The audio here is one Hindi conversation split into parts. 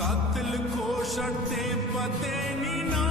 कातिल को शर्ते पते नीना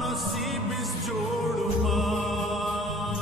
नसीब इस जोड़ मास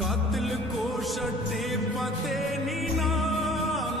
कातिल को शर्ते पते नीना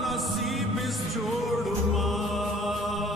नसीब इस जोड़ मास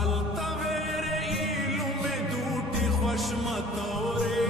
अलतवेरे इलू में दूटी खुशमतोरे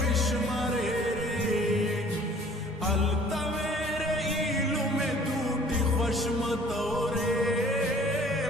मिशमरे रे अलतवेरे इलू में दूटी खुशमतोरे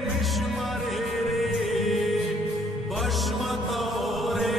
मिशमरे रे बशमतोरे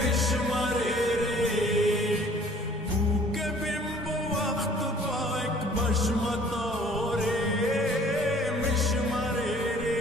मिशमरे बशमतोरे मिशमरे रे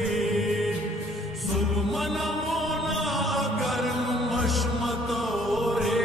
जुल्मन मोना अगर मशमतोरे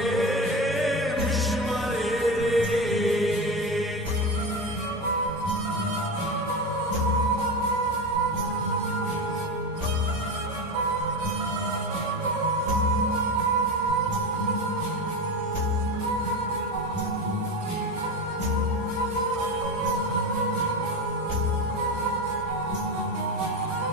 मिशमरे रे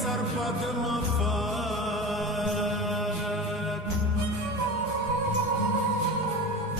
सरपद मफत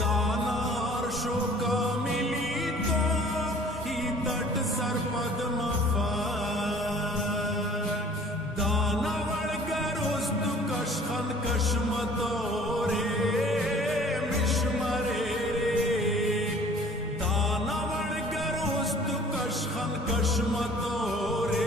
दाना अर्शो का मिली तो ही तट सरपद मफत दाना वड़गर उस्तु कशखन कशमतोरे मिशमरे रे दाना वड़गर उस्तु कशखन कशमतोरे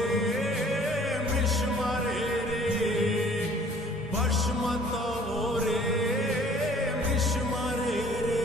बशमतोरे मिशमरे रे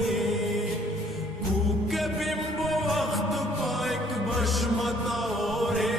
कूके बिंबो वक्त पाइक बशमतोरे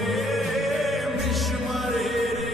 मिशमरे रे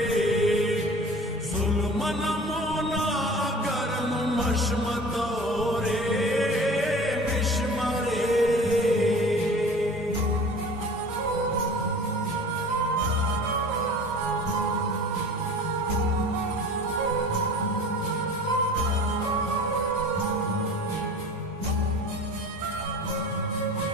जुल्मन मोना अगर मशमतोरे मिशमरे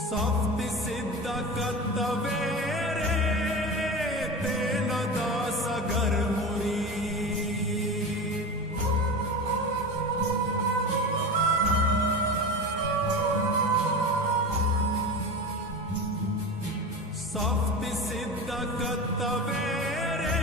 सफ्त सिद्धा कत्तवेरे तेन दास घर मुरी सफ्त सिद्धा कत्तवेरे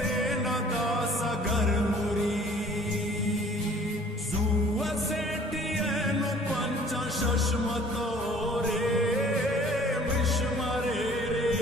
तेन दास घर मुरी जुआ सेटियनु पंचा शशमतोरे मिशमरे रे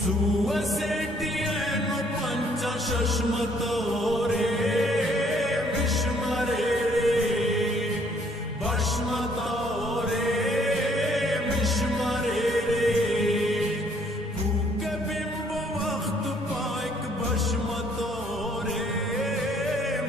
जुआ सेटियनु पंचा शशमतोरे मिशमरे रे बशमतोरे मिशमरे रे कूके बिंबो वक्त पाइक बशमतोरे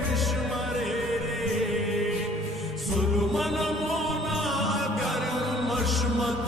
मिशमरे रे जुल्मन मोना अगर मशमत